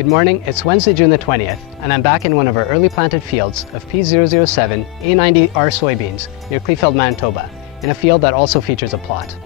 Good morning, it's Wednesday, June the 20th, and I'm back in one of our early planted fields of P007 A90R soybeans near Kleefeld, Manitoba, in a field that also features a plot.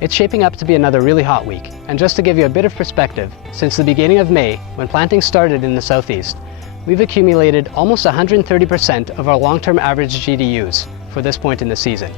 It's shaping up to be another really hot week, and just to give you a bit of perspective, since the beginning of May, when planting started in the southeast, we've accumulated almost 130% of our long-term average GDUs for this point in the season,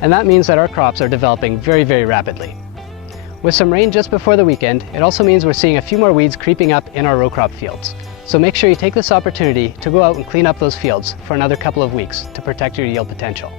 and that means that our crops are developing very, very rapidly. With some rain just before the weekend, it also means we're seeing a few more weeds creeping up in our row crop fields. So make sure you take this opportunity to go out and clean up those fields for another couple of weeks to protect your yield potential.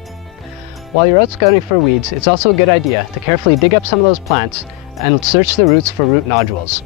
While you're out scouting for weeds, it's also a good idea to carefully dig up some of those plants and search the roots for root nodules.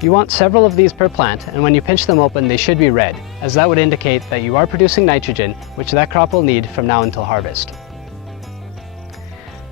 You want several of these per plant, and when you pinch them open they should be red, as that would indicate that you are producing nitrogen, which that crop will need from now until harvest.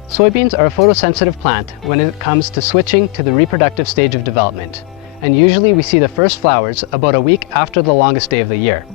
Soybeans are a photosensitive plant when it comes to switching to the reproductive stage of development, and usually we see the first flowers about a week after the longest day of the year.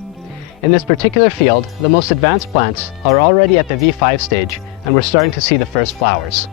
In this particular field, the most advanced plants are already at the V5 stage, and we're starting to see the first flowers.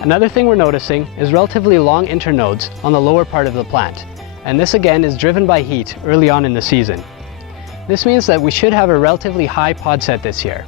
Another thing we're noticing is relatively long internodes on the lower part of the plant, and this again is driven by heat early on in the season. This means that we should have a relatively high pod set this year.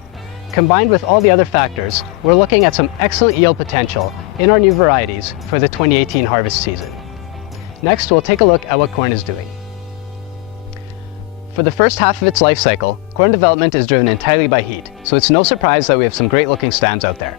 Combined with all the other factors, we're looking at some excellent yield potential in our new varieties for the 2018 harvest season. Next, we'll take a look at what corn is doing. For the first half of its life cycle, corn development is driven entirely by heat, so it's no surprise that we have some great looking stands out there.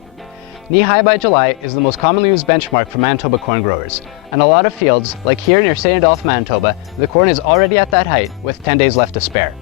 Knee-high by July is the most commonly used benchmark for Manitoba corn growers, and a lot of fields, like here near St. Adolphe, Manitoba, the corn is already at that height with 10 days left to spare.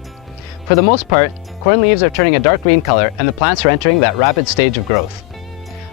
For the most part, corn leaves are turning a dark green color and the plants are entering that rapid stage of growth.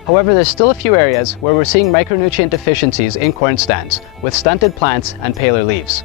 However, there's still a few areas where we're seeing micronutrient deficiencies in corn stands, with stunted plants and paler leaves.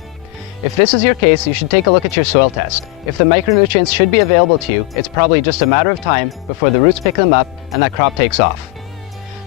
If this is your case, you should take a look at your soil test. If the micronutrients should be available to you, it's probably just a matter of time before the roots pick them up and that crop takes off.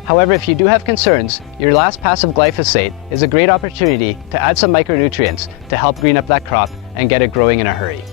However, if you do have concerns, your last pass of glyphosate is a great opportunity to add some micronutrients to help green up that crop and get it growing in a hurry.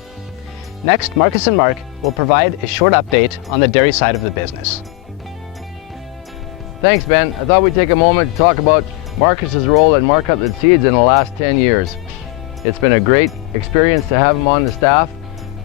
Next, Marcus and Mark will provide a short update on the dairy side of the business. Thanks, Ben. I thought we'd take a moment to talk about Marcus's role at Marc Hutlet Seeds in the last 10 years. It's been a great experience to have him on the staff.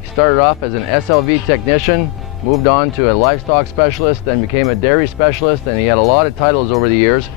He started off as an SLV technician, moved on to a livestock specialist, then became a dairy specialist, and he had a lot of titles over the years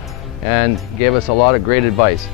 and gave us a lot of great advice.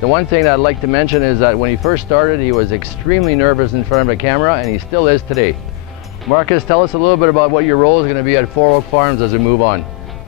The one thing that I'd like to mention is that when he first started, he was extremely nervous in front of a camera, and he still is today. Marcus, tell us a little bit about what your role is going to be at Four Oak Farms as we move on.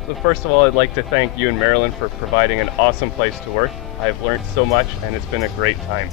So first of all, I'd like to thank you and Marilyn for providing an awesome place to work. I've learned so much and it's been a great time.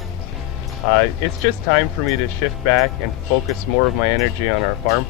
It's just time for me to shift back and focus more of my energy on our farm.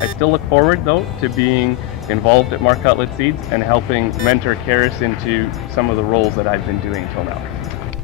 I still look forward though to being involved at Marc Hutlet Seeds and helping mentor Karis into some of the roles that I've been doing till now.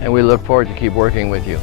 And we look forward to keep working with you.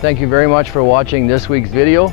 Thank you very much for watching this week's video.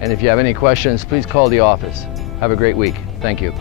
And if you have any questions, please call the office. Have a great week. Thank you.